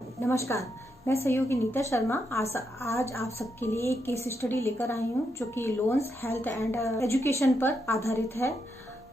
नमस्कार, मैं सहयोगी नीता शर्मा आज आप सबके लिए एक केस स्टडी लेकर आई हूँ जो कि लोन्स, हेल्थ एंड एजुकेशन पर आधारित है।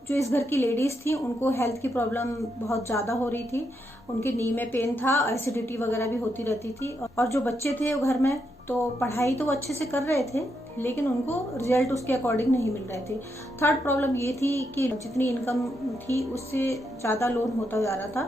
जो इस घर की लेडीज थी उनको हेल्थ की प्रॉब्लम बहुत ज़्यादा हो रही थी। उनके नी में पेन था, एसिडिटी वगैरह भी होती रहती थी। और जो बच्चे थे वो घर में तो पढ़ाई तो वो अच्छे से कर रहे थे, लेकिन उनको रिजल्ट उसके अकॉर्डिंग नहीं मिल रहे थे। थर्ड प्रॉब्लम ये थी कि जितनी इनकम थी उससे ज़्यादा लोन होता जा रहा था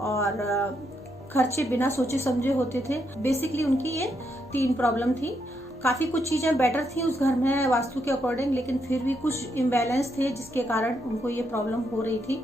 और खर्चे बिना सोचे समझे होते थे। बेसिकली उनकी ये 3 प्रॉब्लम थी। काफी कुछ चीजें बेटर थी उस घर में वास्तु के अकॉर्डिंग, लेकिन फिर भी कुछ इम्बैलेंस थे जिसके कारण उनको ये प्रॉब्लम हो रही थी।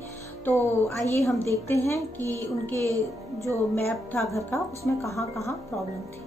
तो आइए हम देखते हैं कि उनके जो मैप था घर का उसमें कहाँ कहाँ प्रॉब्लम थी।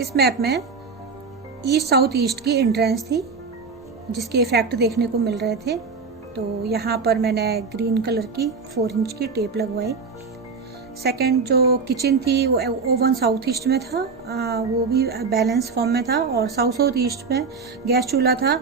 इस मैप में ईस्ट साउथ ईस्ट की एंट्रेंस थी जिसके इफेक्ट देखने को मिल रहे थे। तो यहाँ पर मैंने ग्रीन कलर की 4 इंच की टेप लगवाई। सेकंड जो किचन थी वो ओवन साउथ ईस्ट में था, वो भी बैलेंस फॉर्म में था। और साउथ ईस्ट में गैस चूल्हा था।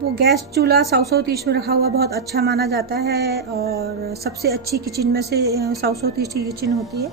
वो गैस चूल्हा साउथ ईस्ट में रखा हुआ बहुत अच्छा माना जाता है और सबसे अच्छी किचन में से साउथ ईस्ट की किचन होती है।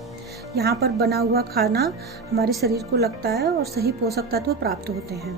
यहाँ पर बना हुआ खाना हमारे शरीर को लगता है और सही पोषक तत्व प्राप्त होते हैं।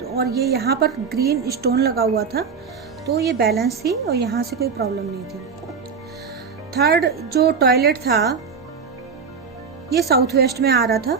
तो और ये यहाँ पर ग्रीन स्टोन लगा हुआ था, तो ये बैलेंस थी और यहाँ से कोई प्रॉब्लम नहीं थी। थर्ड जो टॉयलेट था ये साउथ वेस्ट में आ रहा था।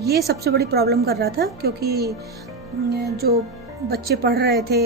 ये सबसे बड़ी प्रॉब्लम कर रहा था, क्योंकि जो बच्चे पढ़ रहे थे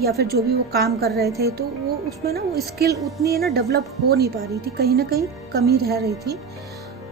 या फिर जो भी वो काम कर रहे थे तो वो उसमें ना वो स्किल उतनी ना डेवलप हो नहीं पा रही थी, कहीं ना कहीं कमी रह रही थी।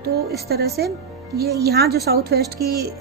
तो इस तरह से ये यहाँ जो साउथ वेस्ट की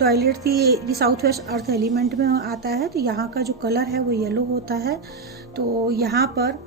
टॉयलेट थी, ये साउथ वेस्ट अर्थ एलिमेंट में आता है, तो यहाँ का जो कलर है वो येलो होता है। तो यहाँ पर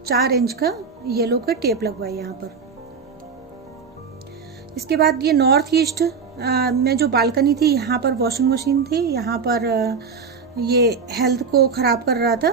4 इंच का येलो का टेप लगवाई यहाँ पर। इसके बाद ये नॉर्थ ईस्ट में जो बालकनी थी, यहाँ पर वॉशिंग मशीन थी। यहाँ पर ये हेल्थ को खराब कर रहा था।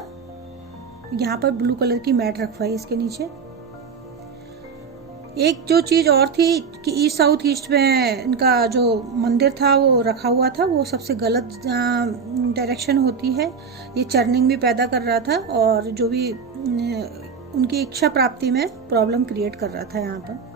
यहाँ पर ब्लू कलर की मैट रखवाई इसके नीचे। एक जो चीज और थी कि ईस्ट साउथ ईस्ट में इनका जो मंदिर था वो रखा हुआ था, वो सबसे गलत डायरेक्शन होती है। ये चर्निंग भी पैदा कर रहा था और जो भी उनकी इच्छा प्राप्ति में प्रॉब्लम क्रिएट कर रहा था यहाँ पर।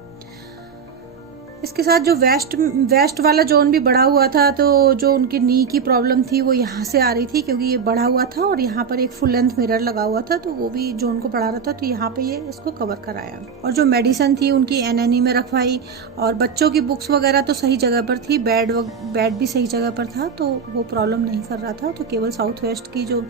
इसके साथ जो वेस्ट वाला जोन भी बढ़ा हुआ था, तो जो उनकी नी की प्रॉब्लम थी वो यहाँ से आ रही थी, क्योंकि ये बढ़ा हुआ था और यहाँ पर एक फुल लेंथ मिरर लगा हुआ था, तो वो भी जोन को बढ़ा रहा था। तो यहाँ पे ये इसको कवर कराया। और जो मेडिसिन थी उनकी एनएनई में रखवाई। और बच्चों की बुक्स वगैरह तो सही जगह पर थी, बेड भी सही जगह पर था, तो वो प्रॉब्लम नहीं कर रहा था। तो केवल साउथ वेस्ट की जो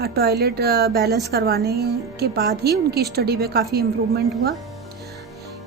टॉयलेट बैलेंस करवाने के बाद ही उनकी स्टडी में काफ़ी इम्प्रूवमेंट हुआ।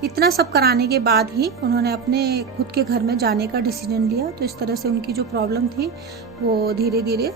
इतना सब कराने के बाद ही उन्होंने अपने खुद के घर में जाने का डिसीजन लिया। तो इस तरह से उनकी जो प्रॉब्लम थी वो धीरे धीरे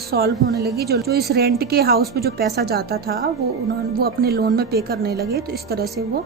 सॉल्व होने लगी। जो इस रेंट के हाउस में जो पैसा जाता था वो अपने लोन में पे करने लगे। तो इस तरह से वो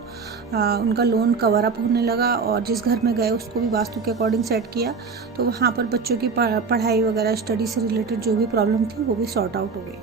उनका लोन कवर अप होने लगा। और जिस घर में गए उसको भी वास्तु के अकॉर्डिंग सेट किया, तो वहाँ पर बच्चों की पढ़ाई वगैरह, स्टडी से रिलेटेड जो भी प्रॉब्लम थी वो भी सॉर्ट आउट हो गई।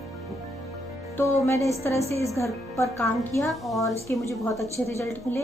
तो मैंने इस तरह से इस घर पर काम किया और इसके मुझे बहुत अच्छे रिजल्ट मिले।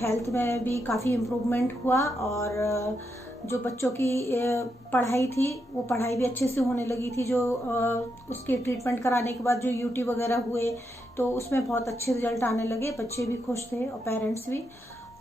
हेल्थ में भी काफ़ी इम्प्रूवमेंट हुआ और जो बच्चों की पढ़ाई थी वो पढ़ाई भी अच्छे से होने लगी थी। जो उसके ट्रीटमेंट कराने के बाद जो यूटी वगैरह हुए तो उसमें बहुत अच्छे रिजल्ट आने लगे। बच्चे भी खुश थे और पेरेंट्स भी।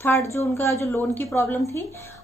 थर्ड जो उनका जो लोन की प्रॉब्लम थी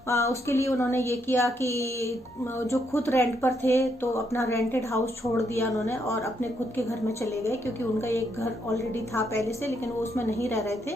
उसके लिए उन्होंने ये किया कि जो खुद रेंट पर थे तो अपना रेंटेड हाउस छोड़ दिया उन्होंने और अपने खुद के घर में चले गए, क्योंकि उनका एक घर ऑलरेडी था पहले से, लेकिन वो उसमें नहीं रह रहे थे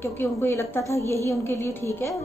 क्योंकि उनको ये लगता था यही उनके लिए ठीक है,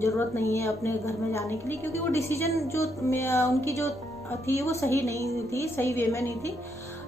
ज़रूरत नहीं है अपने घर में जाने के लिए, क्योंकि वो डिसीजन जो उनकी जो थी वो सही नहीं थी, सही वे में नहीं थी।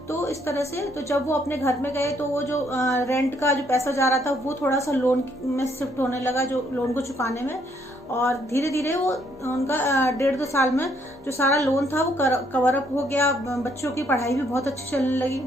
तो इस तरह से तो जब वो अपने घर में गए तो वो जो रेंट का जो पैसा जा रहा था वो थोड़ा सा लोन में शिफ्ट होने लगा, जो लोन को चुकाने में। और धीरे धीरे वो उनका 1.5-2 साल में जो सारा लोन था वो कवर अप हो गया। बच्चों की पढ़ाई भी बहुत अच्छी चलने लगी,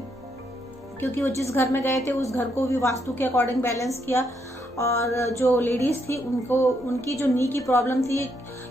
क्योंकि वो जिस घर में गए थे उस घर को भी वास्तु के अकॉर्डिंग बैलेंस किया। और जो लेडीज थी उनको उनकी जो नी की प्रॉब्लम थी,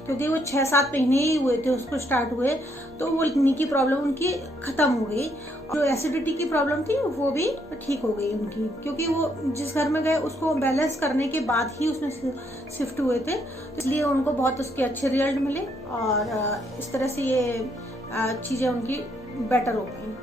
क्योंकि वो 6-7 महीने ही हुए थे उसको स्टार्ट हुए, तो वो नी की प्रॉब्लम उनकी खत्म हो गई। जो एसिडिटी की प्रॉब्लम थी वो भी ठीक हो गई उनकी, क्योंकि वो जिस घर में गए उसको बैलेंस करने के बाद ही उसमें शिफ्ट हुए थे, इसलिए उनको बहुत उसके अच्छे रिजल्ट मिले और इस तरह से ये चीजें उनकी बेटर हो गई।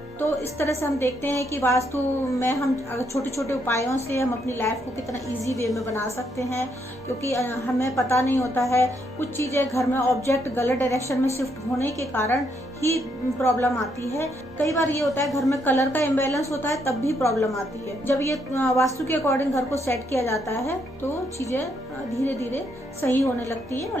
तो इस तरह से हम देखते हैं कि वास्तु में हम अगर छोटे छोटे उपायों से हम अपनी लाइफ को कितना इजी वे में बना सकते हैं, क्योंकि हमें पता नहीं होता है, कुछ चीज़ें घर में ऑब्जेक्ट गलत डायरेक्शन में शिफ्ट होने के कारण ही प्रॉब्लम आती है। कई बार ये होता है घर में कलर का इम्बैलेंस होता है, तब भी प्रॉब्लम आती है। जब ये वास्तु के अकॉर्डिंग घर को सेट किया जाता है तो चीज़ें धीरे धीरे सही होने लगती है और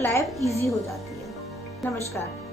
लाइफ ईजी हो जाती है। नमस्कार।